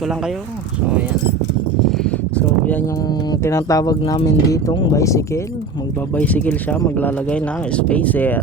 ko lang kayo. So ayan. So yan yung tinatawag namin ditong bicycle. Magba-bicycle siya, maglalagay ng spacer.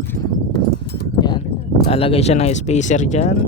Yan, lalagay siya ng spacer dyan.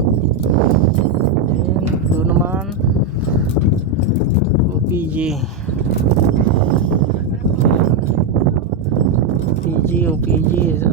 And doon naman OPG. OPG. So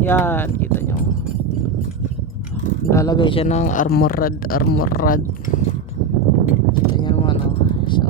yan, kita nyo. Lalagay siya ng armor rod. Kita nyo naman, oh. So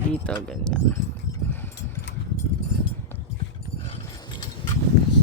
dito ganyan.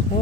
So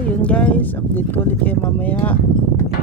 yun guys, update ko ulit kayo mamaya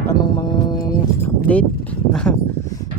anong mang update na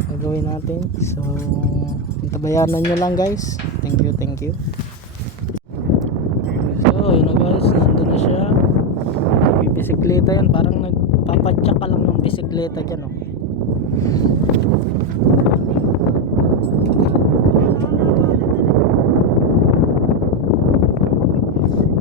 gagawin natin. So tabayanan nyo lang guys. Thank you. So yun na guys, nandun na siya. May bisikleta yan, parang nagpapadyak ka lang ng bisikleta dyan, oh.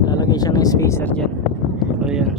Lalagay siya ng spacer dyan. So yan.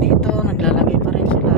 Dito naglalagay pa rin sila.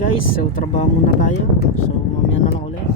Guys, so trabaho muna tayo. So mamaya na lang ulit.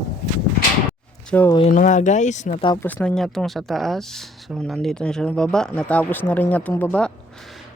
So yun na nga guys, natapos na niya tong sa taas. So nandito na siya sa baba. Natapos na rin niya tong baba.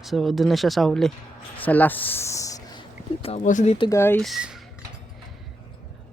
So doon na siya sa huli, sa last. Tapos dito guys,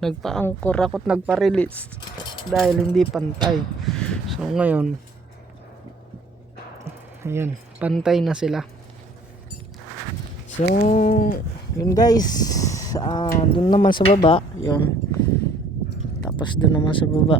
nagpa-angkor ako at nagpa-release dahil hindi pantay. So ngayon, ayan, pantay na sila. So yun guys, dun naman sa baba yun, tapos dun naman sa baba,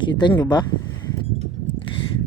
kita nyo ba?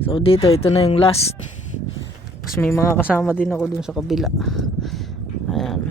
So dito, ito na yung last. Tapos may mga kasama din ako dun sa kabila. Ayan.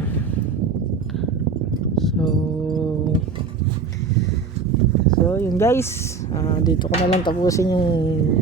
So yun guys, dito ko na lang tapusin yung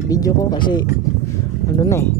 video ko kasi ano na eh,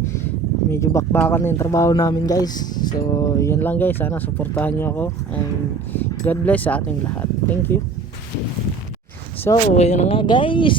medyo bakbakan na yung trabaho namin guys. So yun lang guys, sana suportahan nyo ako and God bless sa ating lahat. Thank you. So yun na nga guys,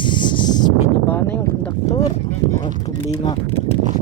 binaba na yung conductor. Walang problema,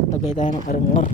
lagay tayo ng armor.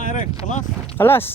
Erik, Kalas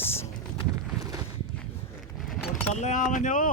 चल रहे हैं बंदे वो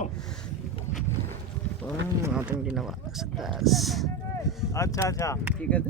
ating ginawa sa taas. अच्छा ठीक है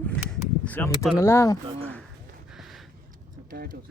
So, ito na lang.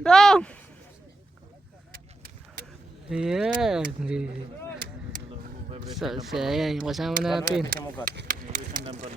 Go! Ayan. So, ayan yung kasama natin.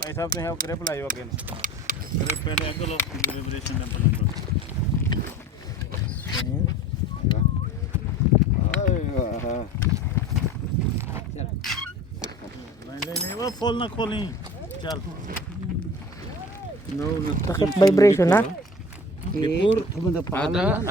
ऐसा तो है ग्रेप लाइव अगेन ग्रेप पहले एंगल ऑफ लिबरेशन टेंपल नहीं वो फॉल ना खोली चल नो Bakit vibration ha?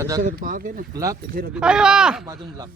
ada block Aywa! बाजू block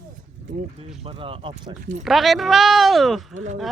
बड़ा offside Rock and roll!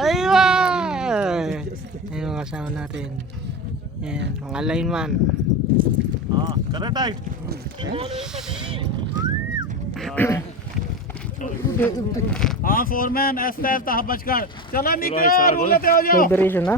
Aywa! Ayan yung kasama natin. Ayan, mga lineman. हाँ करे टाइट हाँ फोरमैन ऐसा ऐसा हबच कर चला निकल रूल लेते हो जाओ Vibration ha?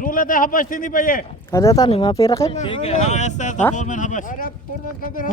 रूल लेते हबच थी नहीं पे ये Kada tani, mapirakit? ठीक है हाँ ऐसा ऐसा हाँ? फोरमैन हबच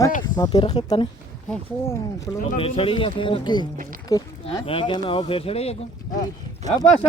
Ha? Mapirakit tani? फिर चढ़ी या फिर Okay. मैं कहना हो फिर चढ़ी या Abas!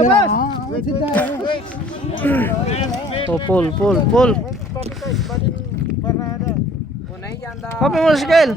Oh, pull. Hopi mo, Sigel!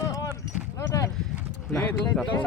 Tapos.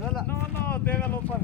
No, déjalo par.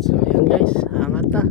So yan guys, angat na.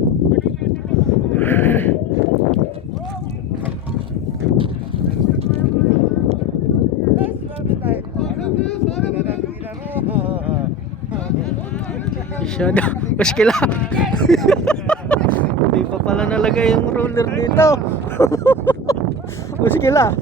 Masyado, maskila. Hindi pa pala nalagay yung roller dito. Maskila.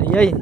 Ayay.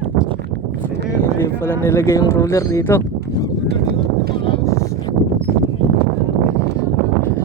Hindi pala nilagay yung roller dito.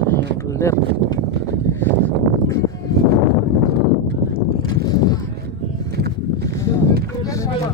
Yung roller.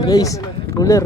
Guys, roller.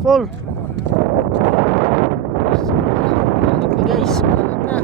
Fall. Malat na guys, malat na.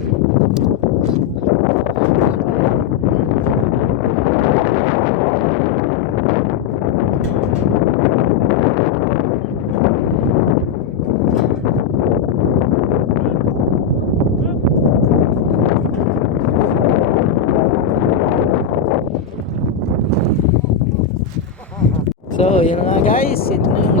So, yun na nga guys. Ito na yung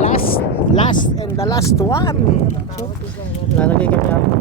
last and the last one. So, lalagay kami ako.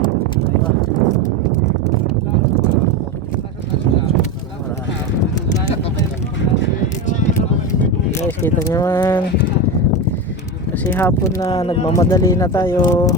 Guys, kita nyo man. Kasi hapon na, nagmamadali na tayo.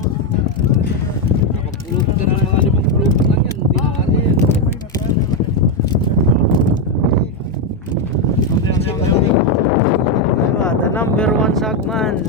The number one sagman.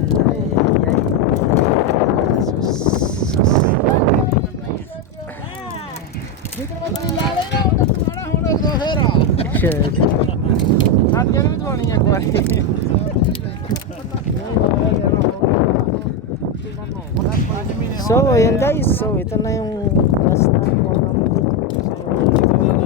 So ayan guys, so ito na yung last na one naman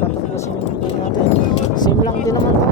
dito. So same lang din naman to.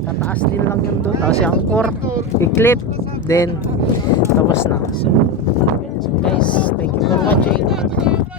Tataas din lang yun doon. Tapos yung anchor, i-clip, then tapos na. So guys, thank you for watching.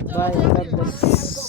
Bye, God bless.